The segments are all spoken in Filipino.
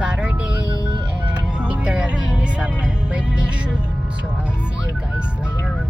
Saturday and pictorial niya this summer. Birthday shoot. So I'll see you guys later.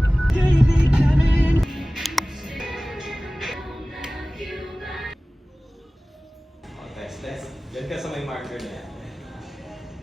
Test. Diyan ka sa may marker na yan.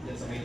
Diyan sa may...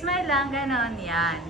Smile lang, ganon. Yan.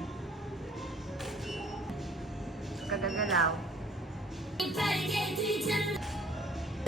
Kagagalaw.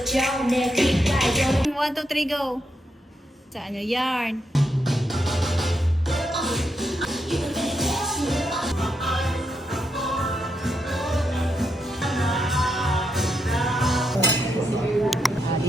1, 2, 3, go! Saan yung yarn?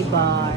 Bar.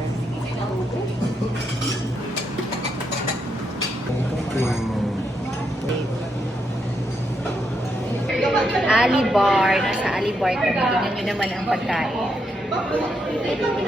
Ali Bar. Nasa Ali Bar kami. Tingnan nyo naman ang pagkain.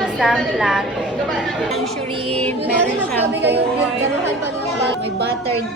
Isang plato. Ang shrimp, meron siyang pork, may buttered.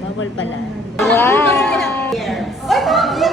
Bawal pala. Wow!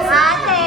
Ate!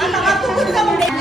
Nakakatugod ka mo din.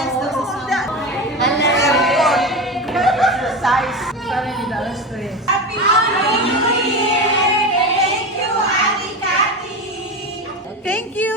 Happy New Year! Thank you, Ate Cathy! Thank you.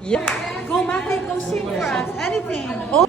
Yeah. Go, Maki, go sing for us. Anything. Oh.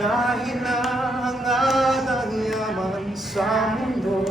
Na hinahangaan ang yaman sa mundo.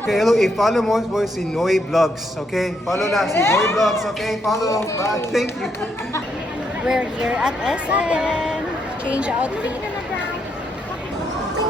Okay, hello, follow mo boy si Noy Vlogs, okay? Follow na si Noy Vlogs, okay? Follow, bye, thank you. We're here at SM. Change outfit.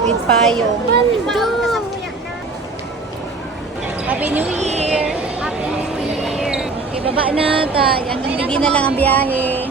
With payong. Happy New Year! Happy New Year! Okay, baba na. Hanggang ligi na lang ang biyahe.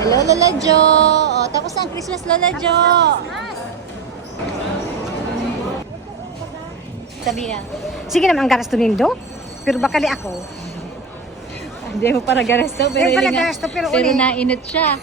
Hello, Lola Jo! O, tapos na ang Christmas, Lola Jo! Sabi na. Sige naman ang garas to nindo. Pero bakali ako. Hindi mo para garasto, pero Pero pala hindi nga- garas to, pero pero uli. nainit siya.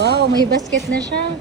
Wow, may basket na siya.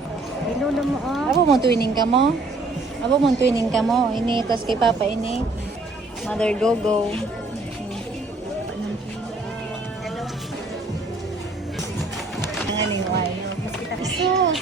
Ilolo mo oh. Abo mo tuwining ka mo? Abo mo tuwining ka mo? Ini, tas kay Papa ini. Mother go-go. Ang ano yung ay? Sus!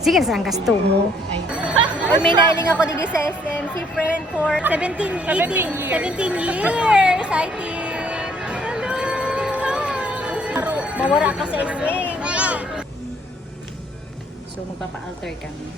Sige na ang gasto mo. Ay. Or may nailing ako dito sa SM. Si friend for 17 years. Exciting! Hello! Mawara ka sa SM. So, magpapa-alter kami.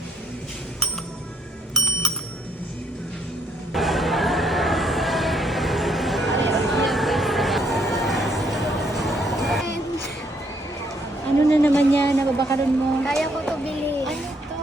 Ano na naman yan? Nababakaran mo? Kaya ko to bili. Ano to?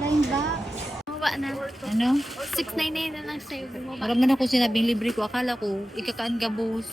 9 bucks. Maba na. Ano? 699 na lang sa'yo. Bumaba. Maram na ako sinabing libre ko. Akala ko, ikakaan gabos.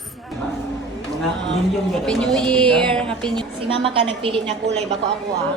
Happy New Year! Happy New Si Mama ka nagpili na kulay. Bako ako ah.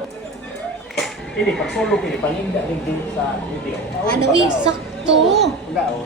Ini pag solo kini paninda din sa video. Ano eh? Sakto! Dao.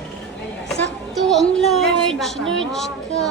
Sakto! Ang large! Large ka!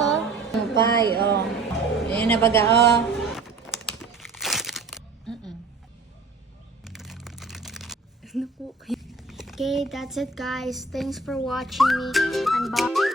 Bye, oh. Ayan na baga, oh. Okay, that's it guys. Thanks for watching me. Unbox.